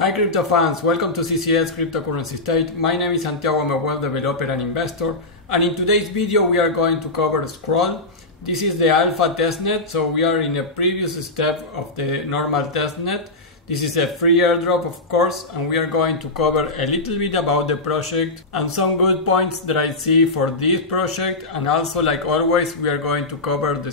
Hi crypto fans, welcome to CCS Cryptocurrency State. My name is Santiago, I'm a web developer and investor, and in today's video we are going to cover Scroll. This is the alpha testnet, so we are in a previous step of the normal testnet. This is a free airdrop, of course, and we are going to cover a little bit about the project and some good points that I see for this project, and also, like always, we are going to cover the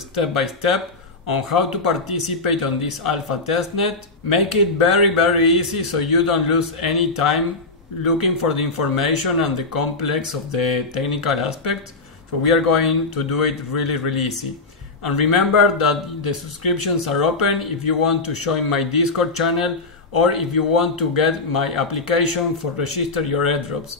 step-by-step on how to participate on this alpha testnet. Make it very easy so you don't lose any time looking for the information and the complex of the technical aspects. So we are going to do it really easy. And remember that the subscriptions are open if you want to join my Discord channel or if you want to get my application for register your airdrops.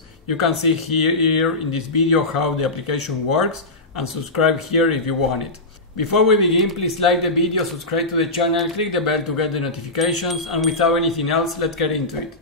You can see here in this video how the application works and subscribe here if you want it. Before we begin, please like the video, subscribe to the channel, click the bell to get the notifications, and without anything else, let's get into it.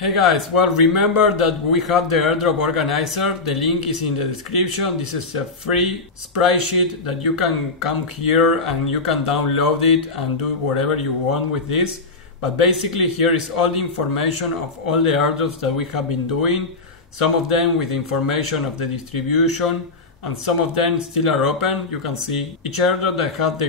Hey guys, well, remember that we have the Airdrop Organizer. The link is in the description. This is a free spreadsheet that you can come here and you can download it and do whatever you want with this. But basically here is all the information of all the airdrops that we have been doing. Some of them with information of the distribution and some of them still are open. You can see each airdrop that has the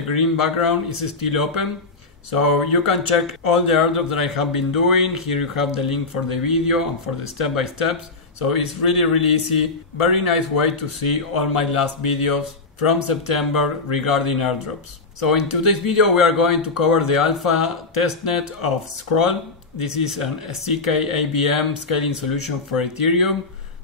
green background is still open. So you can check all the airdrops that I have been doing. Here you have the link for the video and for the step-by-steps. So it's really easy. Very nice way to see all my last videos from September regarding airdrops. So in today's video we are going to cover the alpha testnet of Scroll. This is a zkABM scaling solution for Ethereum.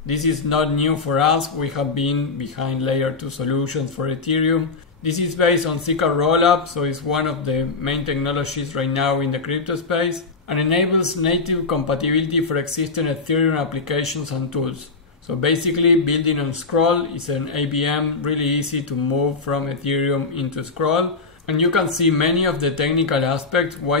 This is not new for us. We have been behind layer 2 solutions for Ethereum. This is based on Zika rollup, so it's one of the main technologies right now in the crypto space, and enables native compatibility for existing Ethereum applications and tools. So basically building on Scroll is an ABM, really easy to move from Ethereum into Scroll. And you can see many of the technical aspects why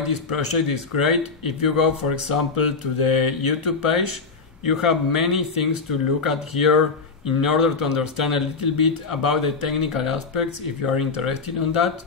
this project is great. If you go, for example, to the YouTube page, you have many things to look at here in order to understand a little bit about the technical aspects if you are interested in that.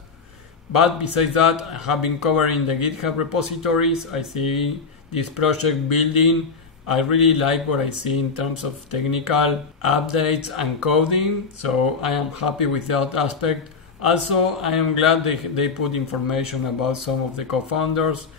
But besides that, I have been covering the GitHub repositories. I see this project building. I really like what I see in terms of technical updates and coding, so I am happy with that aspect. Also, I am glad they put information about some of the co-founders,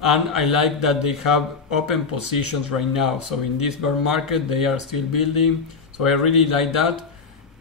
and I like that they have open positions right now. So in this bear market, they are still building. So I really like that.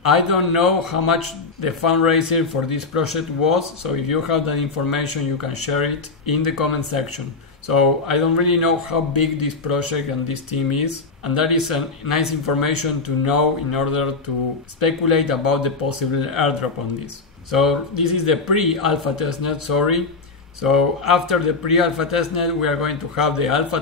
I don't know how much the fundraiser for this project was, so if you have that information you can share it in the comment section. So I don't really know how big this project and this team is, and that is a nice information to know in order to speculate about the possible airdrop on this. So this is the pre-alpha testnet, sorry. So after the pre-alpha testnet we are going to have the alpha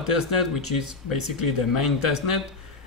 testnet, which is basically the main testnet.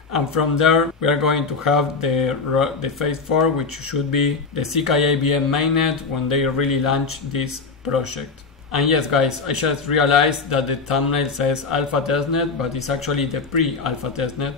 And from there, we are going to have the phase 4, which should be the zkABM mainnet when they really launch this project. And yes, guys, I just realized that the thumbnail says alpha testnet, but it's actually the pre-alpha testnet.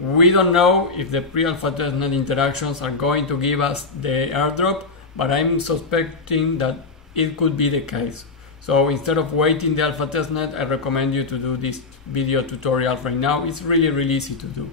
We don't know if the pre-alpha testnet interactions are going to give us the airdrop, but I'm suspecting that it could be the case. So instead of waiting the alpha testnet, I recommend you to do this video tutorial right now. It's really easy to do.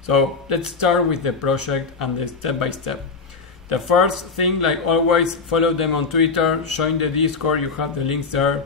So let's start with the project and the step-by-step. The first thing, like always, follow them on Twitter, join the Discord, you have the links there.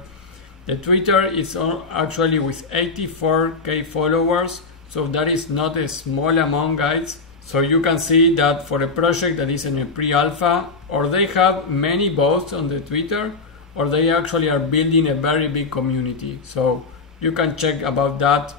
The Twitter is actually with 84k followers, so that is not a small amount, guys. So you can see that for a project that is in a pre-alpha, or they have many bots on the Twitter, or they actually are building a very big community. So you can check about that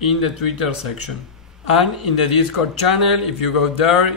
in the Twitter section. And in the Discord channel, if you go there,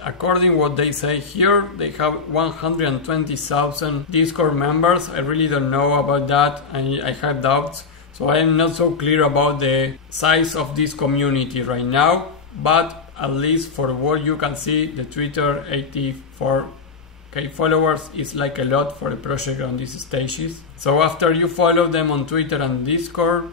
according to what they say here, they have 120,000 Discord members. I really don't know about that, and I have doubts. So I am not so clear about the size of this community right now, but at least for what you can see, the Twitter 84k Okay, followers is like a lot for a project on these stages. So after you follow them on Twitter and Discord,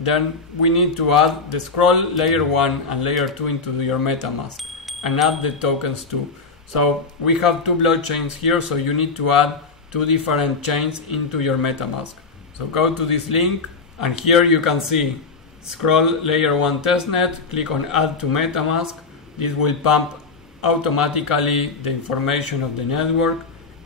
then we need to add the scroll layer 1 and layer 2 into your MetaMask and add the tokens too. So we have two blockchains here, so you need to add two different chains into your MetaMask. So go to this link and here you can see scroll layer 1 testnet, click on add to MetaMask. This will pump automatically the information of the network.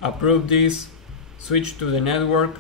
Approve this, switch to the network.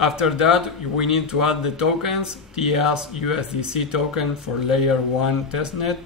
After that we need to add the tokens, TS USDC token for layer 1 testnet.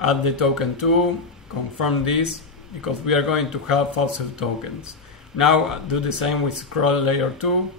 Add the token 2, confirm this because we are going to have Faucet tokens. Now do the same with scroll layer 2.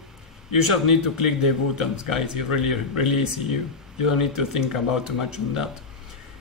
You just need to click the buttons, guys. It's really easy. You don't need to think about too much on that.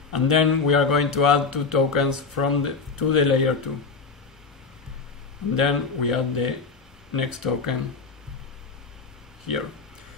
And then we are going to add two tokens to the layer 2. And then we add the next token here.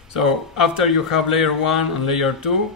So after you have layer 1 and layer 2,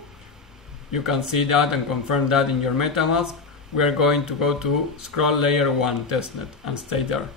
you can see that and confirm that in your MetaMask. We are going to go to scroll layer 1 testnet and stay there.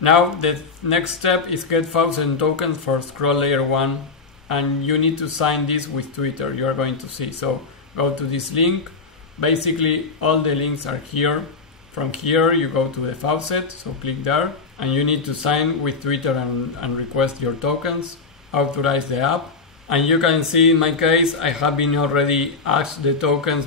Now the next step is get Faucet tokens for scroll layer 1, and you need to sign this with Twitter. You are going to see. So go to this link. Basically all the links are here. From here you go to the Faucet, so click there, and you need to sign with Twitter and request your tokens, authorize the app. And you can see in my case I have been already asked the tokens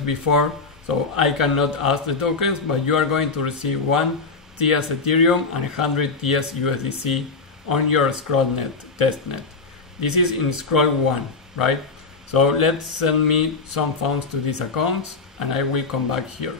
before, so I cannot ask the tokens, but you are going to receive 1 TS Ethereum and 100 TS USDC on your scrollnet testnet. This is in scroll 1, right? So let's send me some funds to these accounts and I will come back here.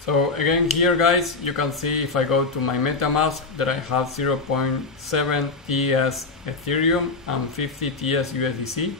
So again here, guys, you can see if I go to my MetaMask that I have 0.7 TS Ethereum and 50 TS USDC.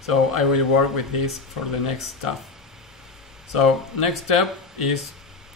So I will work with this for the next stuff. So next step is,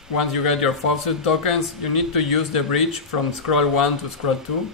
once you get your Faucet tokens, you need to use the bridge from scroll 1 to scroll 2.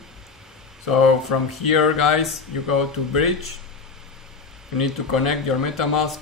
So from here, guys, you go to bridge. You need to connect your MetaMask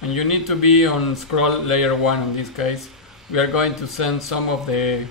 and you need to be on scroll layer 1 in this case. We are going to send some of the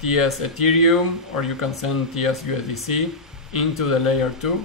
TS Ethereum, or you can send TS USDC into the layer 2.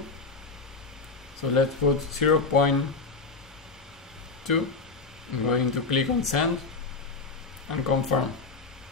So let's put 0.2. I'm going to click on send and confirm.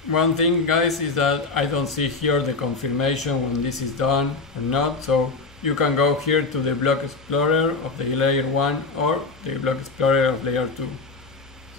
One thing, guys, is that I don't see here the confirmation when this is done or not, so you can go here to the block explorer of the layer 1 or the block explorer of layer 2.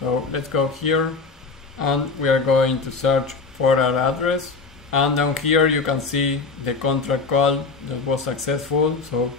So let's go here and we are going to search for our address, and down here you can see the contract call that was successful. So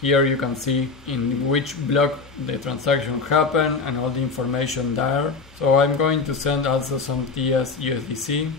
here you can see in which block the transaction happened and all the information there. So I'm going to send also some TS USDC.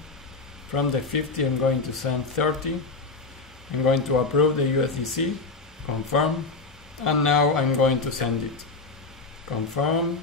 From the 50 I'm going to send 30. I'm going to approve the USDC, confirm, and now I'm going to send it. Confirm,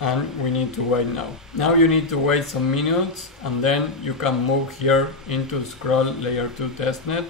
and we need to wait now. Now you need to wait some minutes and then you can move here into scroll layer 2 testnet.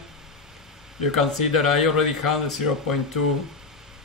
You can see that I already have the 0.2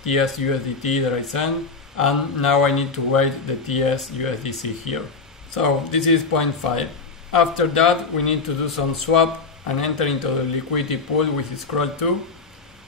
TS USDT that I sent, and now I need to wait the TS USDC here. So this is 0.5. After that we need to do some swap and enter into the liquidity pool with scroll 2.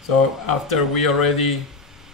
So after we already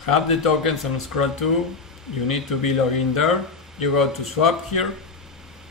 have the tokens on scroll 2, you need to be logged in there. You go to swap here.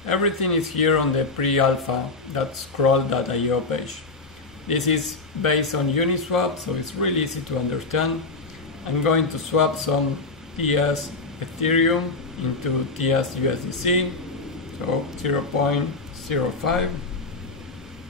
Everything is here on the pre-alpha, that scroll.io page. This is based on Uniswap, so it's really easy to understand. I'm going to swap some TS Ethereum into TS USDC, so 0.05.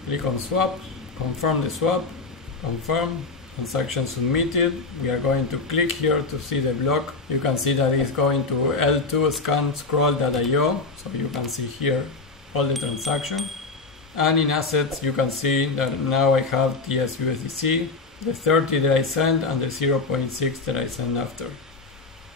Click on swap, confirm the swap, confirm, transaction submitted. We are going to click here to see the block. You can see that it's going to L2 scan scroll.io, so you can see here all the transaction. And in assets you can see that now I have TS USDC, the 30 that I sent and the 0.6 that I sent after.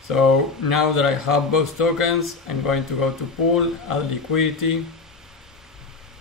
So now that I have both tokens, I'm going to go to pool, add liquidity,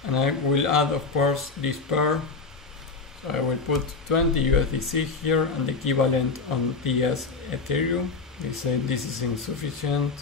and I will add, of course, this pair. So I will put 20 USDC here and the equivalent on TS Ethereum. They say this is insufficient.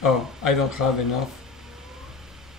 Oh, I don't have enough.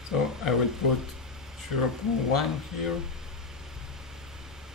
So I will put 0.1 here.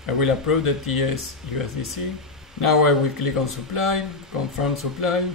I will approve the TS USDC. Now I will click on supply, confirm supply,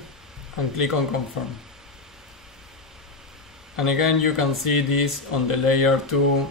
and click on confirm. And again, you can see this on the layer 2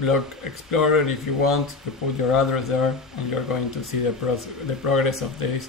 block explorer. If you want to put your address there, and you're going to see the progress of this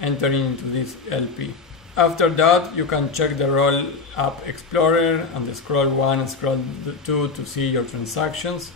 entering into this LP. After that, you can check the roll up explorer and the scroll 1 and scroll 2 to see your transactions.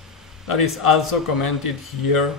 That is also commented here.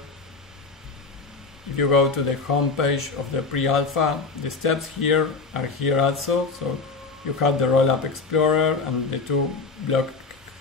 If you go to the home page of the pre-alpha, the steps here are here also. So you have the roll-up explorer and the 2 block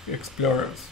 explorers.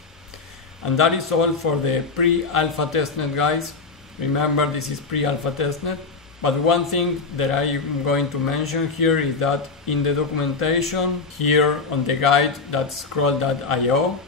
And that is all for the pre-alpha testnet, guys. Remember, this is pre-alpha testnet. But one thing that I'm going to mention here is that in the documentation here on the guide, that's scroll.io,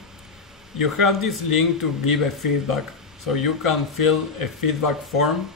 you have this link to give a feedback. So you can fill a feedback form.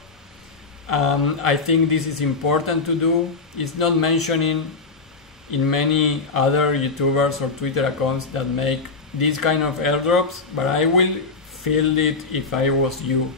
I think this is important to do. It's not mentioning in many other YouTubers or Twitter accounts that make these kind of airdrops, but I will fill it if I was you.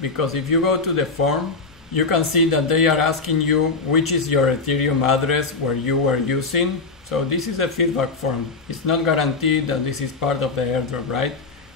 Because if you go to the form, you can see that they are asking you which is your Ethereum address where you were using. So this is a feedback form. It's not guaranteed that this is part of the airdrop, right?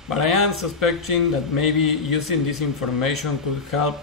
But I am suspecting that maybe using this information could help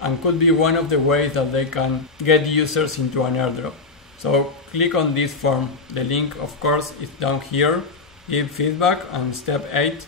and could be one of the ways that they can get users into an airdrop. So click on this form. The link, of course, is down here. Give feedback, and step 8.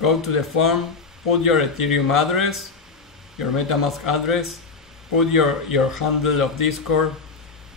Go to the form, put your Ethereum address, your MetaMask address, put your handle of Discord,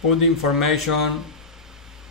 put the information,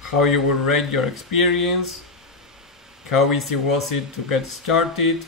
how you would rate your experience, how easy was it to get started,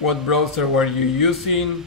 what browser were you using,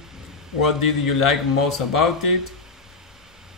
what did you like most about it,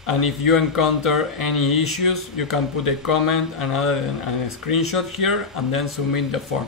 and if you encounter any issues, you can put a comment and a screenshot here and then submit the form.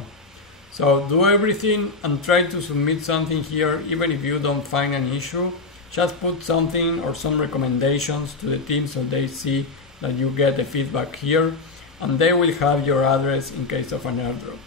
So do everything and try to submit something here, even if you don't find an issue. Just put something or some recommendations to the team so they see that you get the feedback here, and they will have your address in case of an airdrop.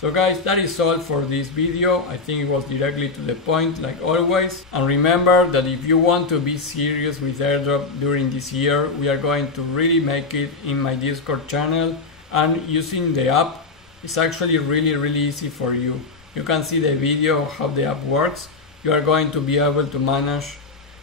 So guys, that is all for this video. I think it was directly to the point, like always. And remember that if you want to be serious with airdrop during this year, we are going to really make it in my Discord channel, and using the app is actually really easy for you. You can see the video how the app works. You are going to be able to manage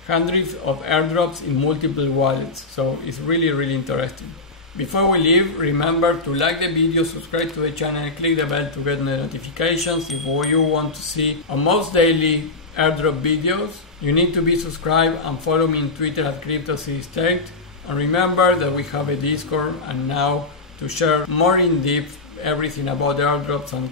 hundreds of airdrops in multiple wallets. So it's really interesting. Before we leave, remember to like the video, subscribe to the channel, and click the bell to get the notifications if you want to see almost daily airdrop videos. You need to be subscribed and follow me on Twitter at CryptoCityState. And remember that we have a Discord and now to share more in depth everything about airdrops and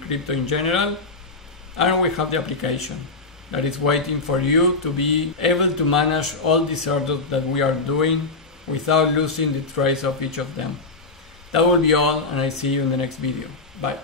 crypto in general. And we have the application that is waiting for you to be able to manage all these airdrops that we are doing without losing the trace of each of them. That will be all, and I see you in the next video. Bye.